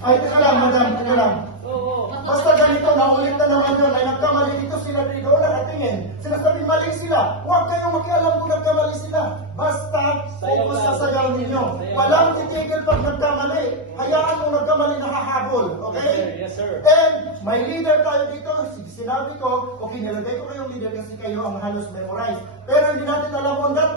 Ay, teka lang, madam, teka lang. Oo. Basta ganito, naulit na naman yun. Ay nagkamali dito sila dito na natingin. Sinasabing mali sila. Huwag kayong makialam kung nagkamali sila. Basta, focus sa sayaw ninyo. Walang titigil pag nagkamali. Hayaan mo nagkamali nakahabol. Okay? Yes, sir. And may leader tayo dito. Sinabi ko, okay, nilagay ko kayong leader kasi kayo ang halos memorize. Pero hindi natin alam on that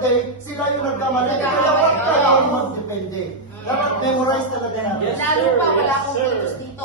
day, sila yung nagkamali. Kaya dapat kayo mag-depende. Dapat memorize talaga natin. Yes, Lalo pa, sir. wala Yes, akong sir. kilos dito.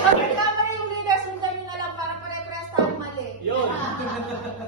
Pag nagkamali yung leader, sundan nyo na lang para pare-pares tayong mali. Yun.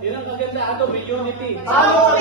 Yun ang maganda. Ano, may unity. Ano pag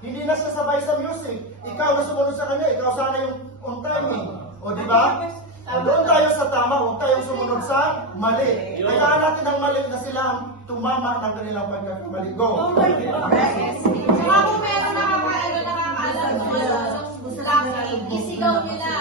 hindi na sasabay sa music? Ikaw na sumunod sa kanya, ikaw sana yung on timing. O di ba? O, doon tayo sa tama, huwag tayong sumunod sa mali. Kaya natin ang mali na sila ang tumama ng kanilang pagkakamali. Go! Saka kung meron nakakaalam kung ano gusto lang, isigaw nila.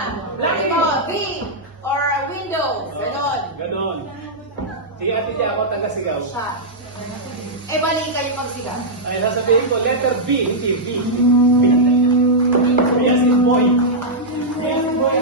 B or a window. Ganon. Ganon. Sige, ate Tia, ako taga-sigaw. Siya. Eh, bali kayo magsigaw. Ay, sasabihin ko, letter B, hindi B. Yes, in boy. Yes, in boy.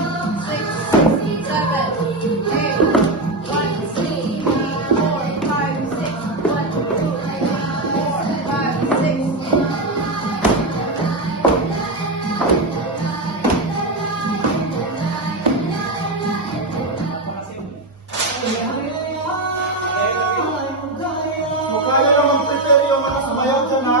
Mukha nyo naman prepare yung mga sumayaw dyan ha.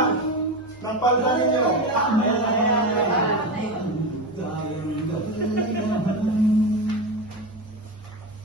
Ng palda ninyo.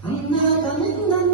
Ang nakamit ng